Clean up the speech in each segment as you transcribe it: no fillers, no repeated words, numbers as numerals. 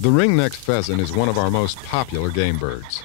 The ring-necked pheasant is one of our most popular game birds.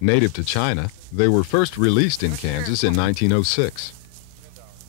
Native to China, they were first released in Kansas in 1906.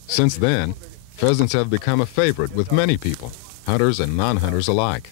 Since then, pheasants have become a favorite with many people, hunters and non-hunters alike.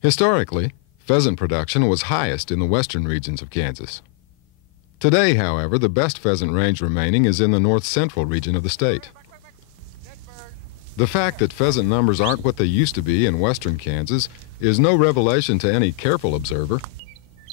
Historically, pheasant production was highest in the western regions of Kansas. Today, however, the best pheasant range remaining is in the north-central region of the state. The fact that pheasant numbers aren't what they used to be in western Kansas is no revelation to any careful observer.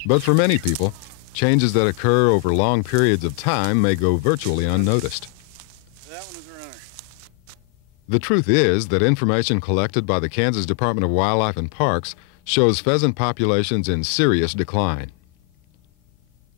But for many people, changes that occur over long periods of time may go virtually unnoticed. The truth is that information collected by the Kansas Department of Wildlife and Parks shows pheasant populations in serious decline.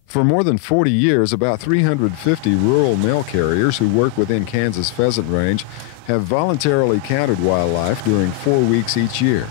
For more than 40 years, about 350 rural mail carriers who work within Kansas pheasant range have voluntarily counted wildlife during 4 weeks each year.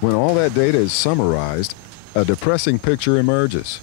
When all that data is summarized, a depressing picture emerges.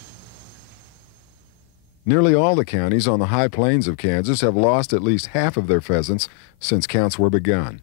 Nearly all the counties on the high plains of Kansas have lost at least half of their pheasants since counts were begun.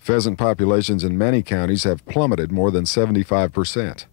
Pheasant populations in many counties have plummeted more than 75%.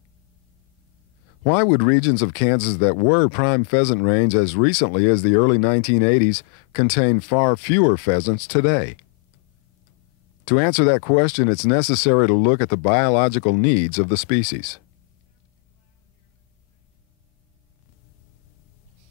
Why would regions of Kansas that were prime pheasant range as recently as the early 1980s contain far fewer pheasants today? To answer that question, it's necessary to look at the biological needs of the species.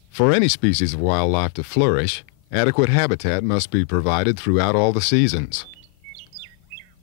For any species of wildlife to flourish, adequate habitat must be provided throughout all the seasons.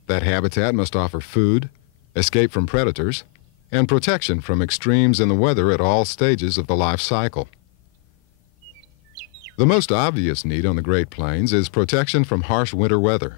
That habitat must offer food, escape from predators, and protection from extremes in the weather at all stages of the life cycle. The most obvious need on the Great Plains is protection from harsh winter weather.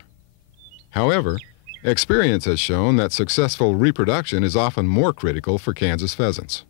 However, experience has shown that successful reproduction is often more critical for Kansas pheasants.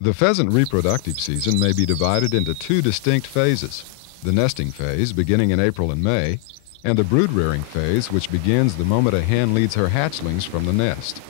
The pheasant reproductive season may be divided into two distinct phases: the nesting phase, beginning in April and May, and the brood-rearing phase, which begins the moment a hen leads her hatchlings from the nest.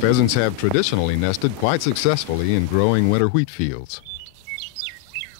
Pheasants have traditionally nested quite successfully in growing winter wheat fields.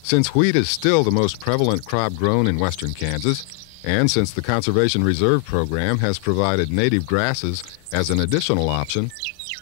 Since wheat is still the most prevalent crop grown in western Kansas, and since the Conservation Reserve Program has provided native grasses as an additional option,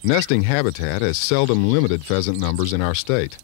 nesting habitat has seldom limited pheasant numbers in our state.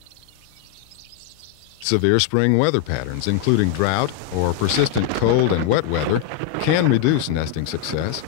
Severe spring weather patterns, including drought or persistent cold and wet weather, can reduce nesting success,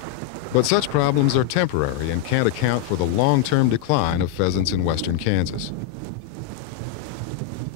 but such problems are temporary and can't account for the long-term decline of pheasants in western Kansas.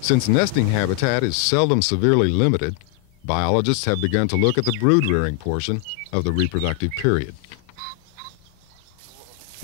Since nesting habitat is seldom severely limited, biologists have begun to look at the brood-rearing portion of the reproductive period.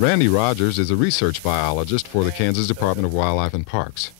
Randy Rogers is a research biologist for the Kansas Department of Wildlife and Parks.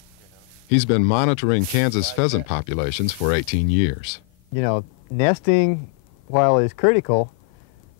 He's been monitoring Kansas pheasant populations for 18 years. You know, nesting, while is critical,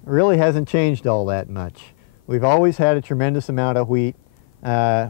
really hasn't changed all that much. We've always had a tremendous amount of wheat,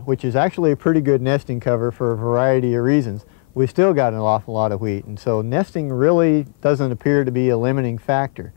which is actually a pretty good nesting cover for a variety of reasons. We've still got an awful lot of wheat, and so nesting really doesn't appear to be a limiting factor.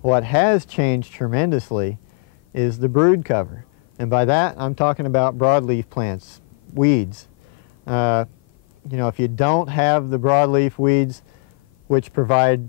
What has changed tremendously is the brood cover, and by that I'm talking about broadleaf plants, weeds. You know, if you don't have the broadleaf weeds, which provide,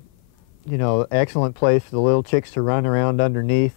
you know, excellent place for the little chicks to run around underneath,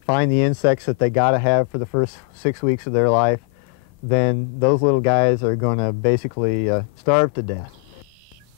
find the insects that they got to have for the first 6 weeks of their life, then those little guys are going to basically starve to death.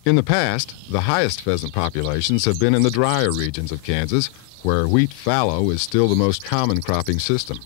In the past, the highest pheasant populations have been in the drier regions of Kansas, where wheat fallow is still the most common cropping system.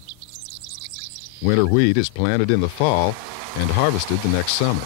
Winter wheat is planted in the fall and harvested the next summer.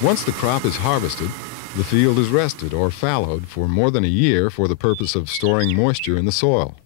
Once the crop is harvested, the field is rested or fallowed for more than a year for the purpose of storing moisture in the soil.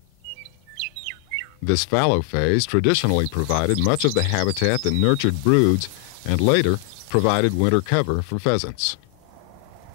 This fallow phase traditionally provided much of the habitat that nurtured broods and later provided winter cover for pheasants.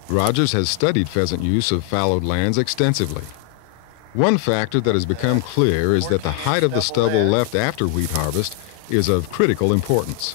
Rogers has studied pheasant use of fallowed lands extensively. One factor that has become clear is that the height of the stubble left after wheat harvest is of critical importance.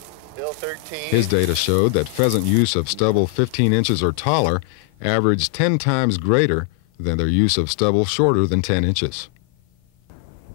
His data showed that pheasant use of stubble 15 inches or taller averaged 10 times greater than their use of stubble shorter than 10 inches.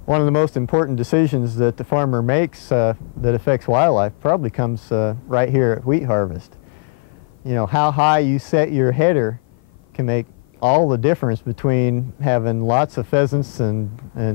One of the most important decisions that the farmer makes that affects wildlife probably comes right here at wheat harvest. You know, how high you set your header can make all the difference between having lots of pheasants and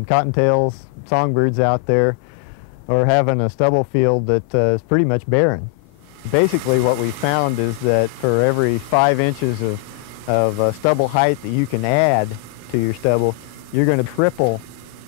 cottontails, songbirds out there, or having a stubble field that is pretty much barren. Basically what we found is that for every 5 inches of stubble height that you can add to your stubble, you're going to triple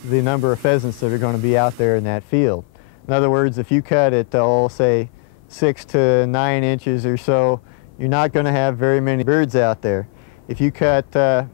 the number of pheasants that are going to be out there in that field. In other words, if you cut it, say 6 to 9 inches or so, you're not going to have very many birds out there. If you cut, at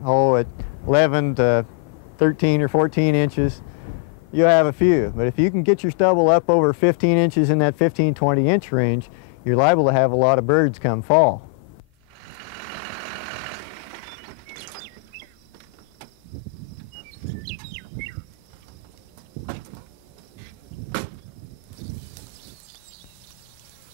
11 to 13 or 14 inches, you'll have a few. But if you can get your stubble up over 15 inches in that 15, 20 inch range, you're liable to have a lot of birds come fall.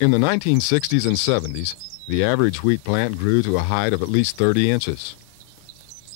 In the 1960s and 70s, the average wheat plant grew to a height of at least 30 inches.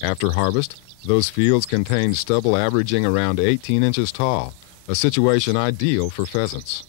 After harvest, those fields contained stubble averaging around 18 inches tall, a situation ideal for pheasants.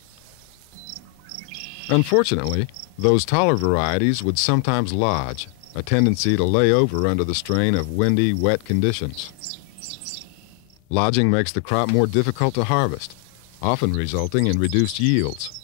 Unfortunately, those taller varieties would sometimes lodge, a tendency to lay over under the strain of windy, wet conditions. Lodging makes the crop more difficult to harvest, often resulting in reduced yields.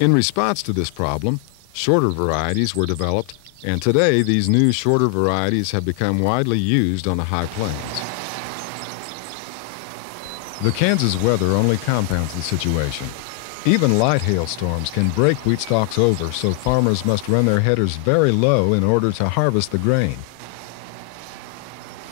In response to this problem, shorter varieties were developed, and today these new shorter varieties have become widely used on the high plains. The Kansas weather only compounds the situation. Even light hailstorms can break wheat stalks over, so farmers must run their headers very low in order to harvest the grain.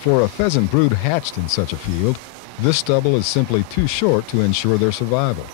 For a pheasant brood hatched in such a field, this stubble is simply too short to ensure their survival.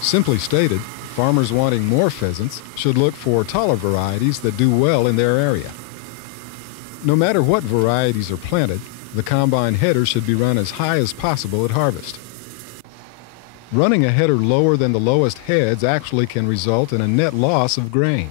Simply stated, farmers wanting more pheasants should look for taller varieties that do well in their area. No matter what varieties are planted, the combine header should be run as high as possible at harvest. Running a header lower than the lowest heads actually can result in a net loss of grain.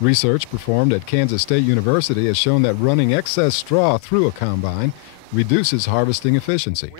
Research performed at Kansas State University has shown that running excess straw through a combine reduces harvesting efficiency.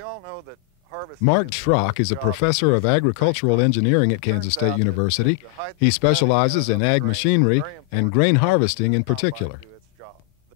Mark Schrock is a professor of agricultural engineering at Kansas State University. He specializes in ag machinery and grain harvesting in particular.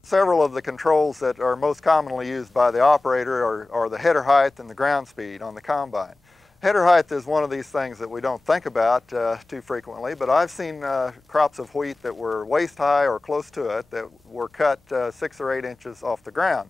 Several of the controls that are most commonly used by the operator are the header height and the ground speed on the combine. Header height is one of these things that we don't think about too frequently, but I've seen crops of wheat that were waist high or close to it that were cut 6 or 8 inches off the ground.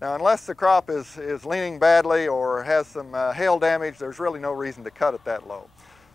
Now, unless the crop is leaning badly or has some hail damage, there's really no reason to cut it that low.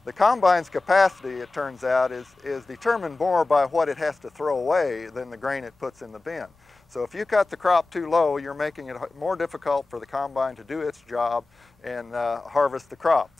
The combine's capacity, it turns out, is determined more by what it has to throw away than the grain it puts in the bin. So if you cut the crop too low, you're making it more difficult for the combine to do its job and harvest the crop.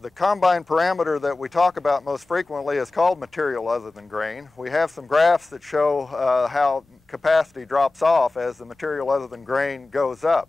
The combine parameter that we talk about most frequently is called material other than grain. We have some graphs that show how capacity drops off as the material other than grain goes up.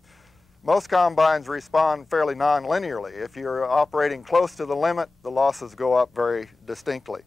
Most combines respond fairly non-linearly. If you're operating close to the limit, the losses go up very distinctly.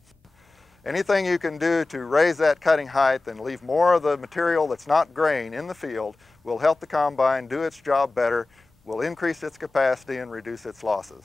Anything you can do to raise that cutting height and leave more of the material that's not grain in the field will help the combine do its job better, will increase its capacity and reduce its losses.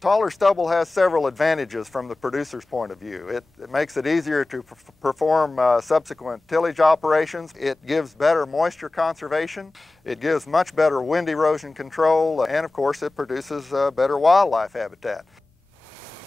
Taller stubble has several advantages from the producer's point of view. It makes it easier to perform subsequent tillage operations. It gives better moisture conservation. It gives much better wind erosion control, and of course it produces better wildlife habitat.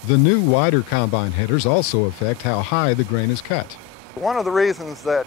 The new wider combine headers also affect how high the grain is cut. One of the reasons that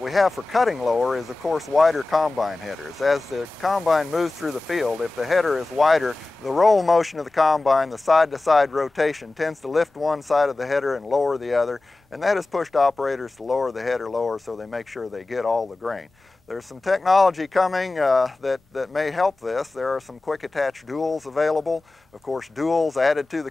we have for cutting lower is, of course, wider combine headers. As the combine moves through the field, if the header is wider, the roll motion of the combine, the side-to-side rotation, tends to lift one side of the header and lower the other, and that has pushed operators to lower the header lower so they make sure they get all the grain. There's some technology coming that may help this. There are some quick attach duals available. Of course, duals added to the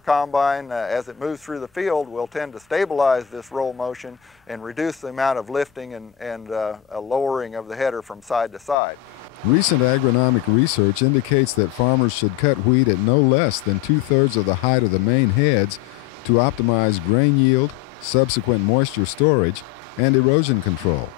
combine as it moves through the field will tend to stabilize this roll motion and reduce the amount of lifting and a lowering of the header from side to side. Recent agronomic research indicates that farmers should cut wheat at no less than 2/3 of the height of the main heads to optimize grain yield, subsequent moisture storage, and erosion control.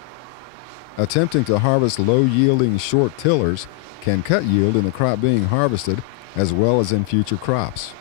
Attempting to harvest low-yielding short tillers can cut yield in the crop being harvested as well as in future crops.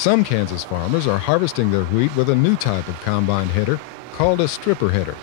Some Kansas farmers are harvesting their wheat with a new type of combine header called a stripper header.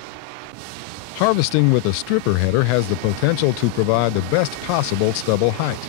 Harvesting with a stripper header has the potential to provide the best possible stubble height.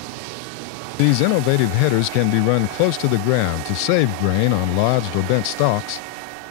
These innovative headers can be run close to the ground to save grain on lodged or bent stalks,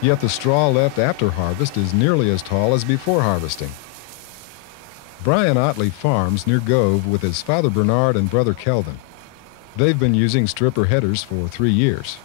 yet the straw left after harvest is nearly as tall as before harvesting. Brian Otley farms near Gove with his father Bernard and brother Kelvin. They've been using stripper headers for 3 years.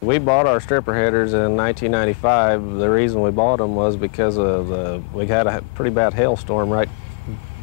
We bought our stripper headers in 1995. The reason we bought them was because of we had a pretty bad hailstorm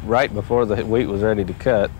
right before the wheat was ready to cut.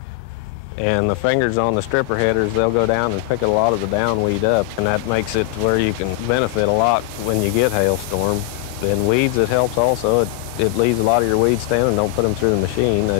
And the fingers on the stripper headers, they'll go down and pick a lot of the down weed up. And that makes it to where you can benefit a lot when you get hailstorm. And weeds, it helps also. It leaves a lot of your weeds standing, don't put them through the machine.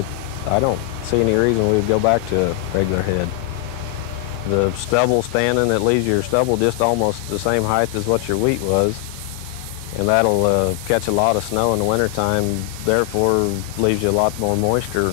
I don't see any reason we'd go back to a regular head. The stubble standing, it leaves your stubble just almost the same height as what your wheat was. And that'll catch a lot of snow in the wintertime, therefore leaves you a lot more moisture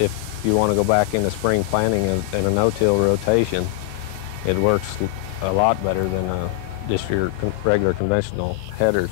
if you want to go back into spring planting in a no-till rotation. It works a lot better than just your regular conventional headers.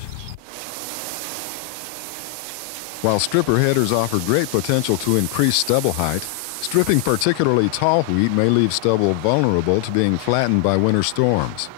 While stripper headers offer great potential to increase stubble height, stripping particularly tall wheat may leave stubble vulnerable to being flattened by winter storms.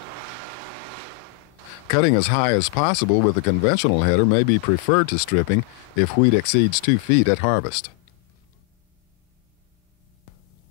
Cutting as high as possible with a conventional header may be preferred to stripping if wheat exceeds 2 feet at harvest.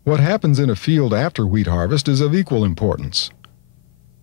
What happens in a field after wheat harvest is of equal importance.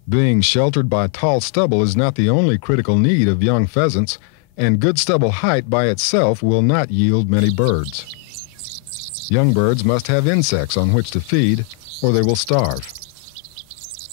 Being sheltered by tall stubble is not the only critical need of young pheasants, and good stubble height by itself will not yield many birds. Young birds must have insects on which to feed, or they will starve.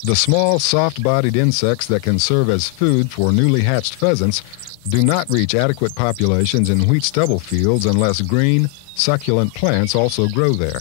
The small, soft-bodied insects that can serve as food for newly hatched pheasants do not reach adequate populations in wheat stubble fields unless green, succulent plants also grow there.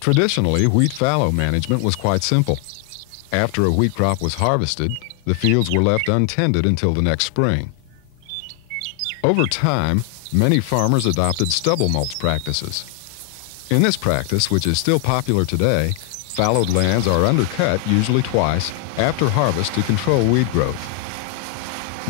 Traditionally, wheat fallow management was quite simple. After a wheat crop was harvested, the fields were left untended until the next spring. Over time, many farmers adopted stubble mulch practices. In this practice, which is still popular today, fallowed lands are undercut usually twice after harvest to control weed growth.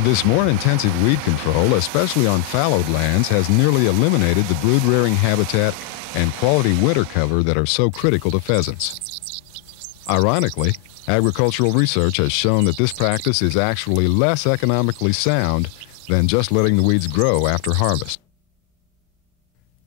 This more intensive weed control, especially on fallowed lands, has nearly eliminated the brood-rearing habitat and quality winter cover that are so critical to pheasants. Ironically, agricultural research has shown that this practice is actually less economically sound than just letting the weeds grow after harvest.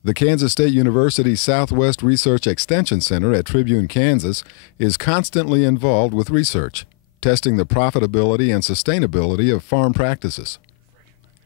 The Kansas State University Southwest Research Extension Center at Tribune, Kansas is constantly involved with research, testing the profitability and sustainability of farm practices.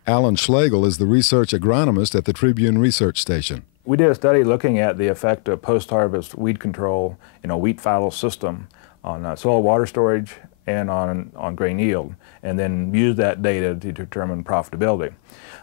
Alan Schlegel is the research agronomist at the Tribune Research Station. We did a study looking at the effect of post-harvest weed control in a wheat fallow system on soil water storage and on grain yield, and then use that data to determine profitability.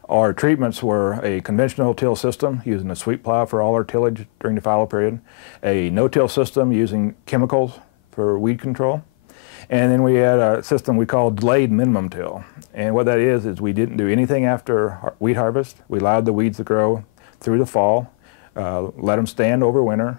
Our treatments were a conventional till system using a sweep plow for all our tillage during the fallow period, a no-till system using chemicals for weed control, and then we had a system we called delayed minimum till. And what that is we didn't do anything after wheat harvest. We allowed the weeds to grow through the fall, let them stand over winter,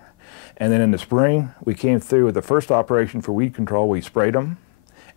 and then in the spring we came through with the first operation for weed control. We sprayed them,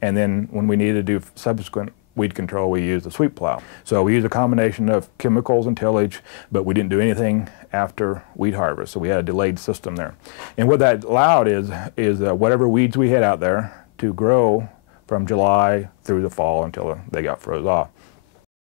and then when we needed to do subsequent weed control, we used a sweep plow. So we used a combination of chemicals and tillage, but we didn't do anything after wheat harvest, so we had a delayed system there. And what that allowed is whatever weeds we had out there to grow from July through the fall until they got froze off.